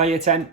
Hi Year 10.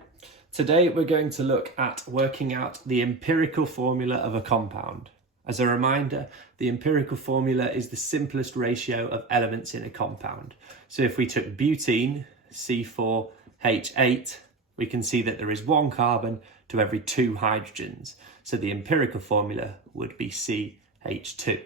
Today we're going to look at working out the empirical formula of a compound. As a reminder, the empirical formula is the simplest ratio of elements in a compound. So if we took butene, C4H8, we can see that there is one carbon to every two hydrogens. So the empirical formula would be CH2.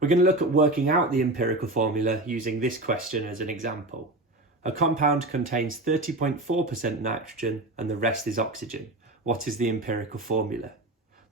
We're going to look at working out the empirical formula using this question as an example. A compound contains 30.4% nitrogen and the rest is oxygen. What is the empirical formula?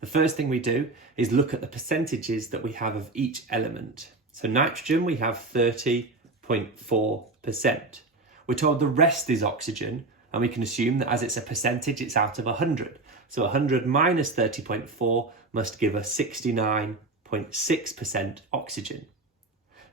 The first thing we do is look at the percentages that we have of each element. So nitrogen, we have 30.4%. We're told the rest is oxygen, and we can assume that as it's a percentage, it's out of 100. So 100 minus 30.4 must give us 69.6% oxygen.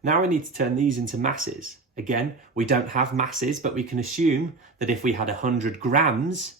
Now we need to turn these into masses. Again, we don't have masses, but we can assume that if we had 100 grams,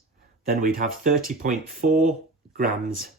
then we'd have 30.4 grams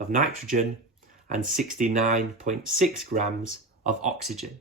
of nitrogen and 69.6 grams of oxygen.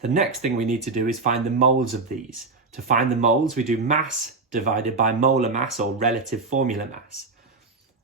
The next thing we need to do is find the moles of these. To find the moles, we do mass divided by molar mass or relative formula mass.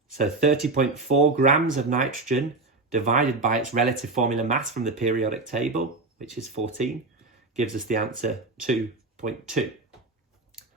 So 30.4 grams of nitrogen divided by its relative formula mass from the periodic table, which is 14, gives us the answer 2.2.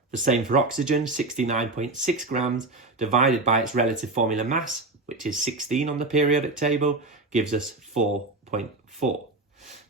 The same for oxygen, 69.6 grams divided by its relative formula mass, which is 16 on the periodic table, gives us 4.4.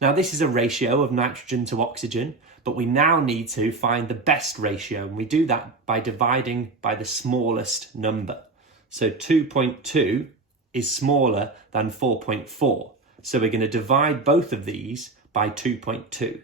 Now this is a ratio of nitrogen to oxygen, but we now need to find the best ratio, and we do that by dividing by the smallest number. So 2.2 is smaller than 4.4. So we're going to divide both of these by 2.2.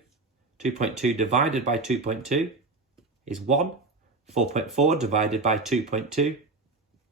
2.2 divided by 2.2 is 1. 4.4 divided by 2.2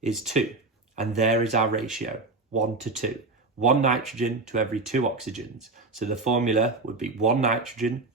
is 2. And there is our ratio, 1 to 2. 1 nitrogen to every 2 oxygens. So the formula would be 1 nitrogen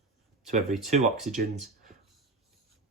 to every 2 oxygens,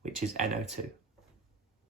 which is NO2.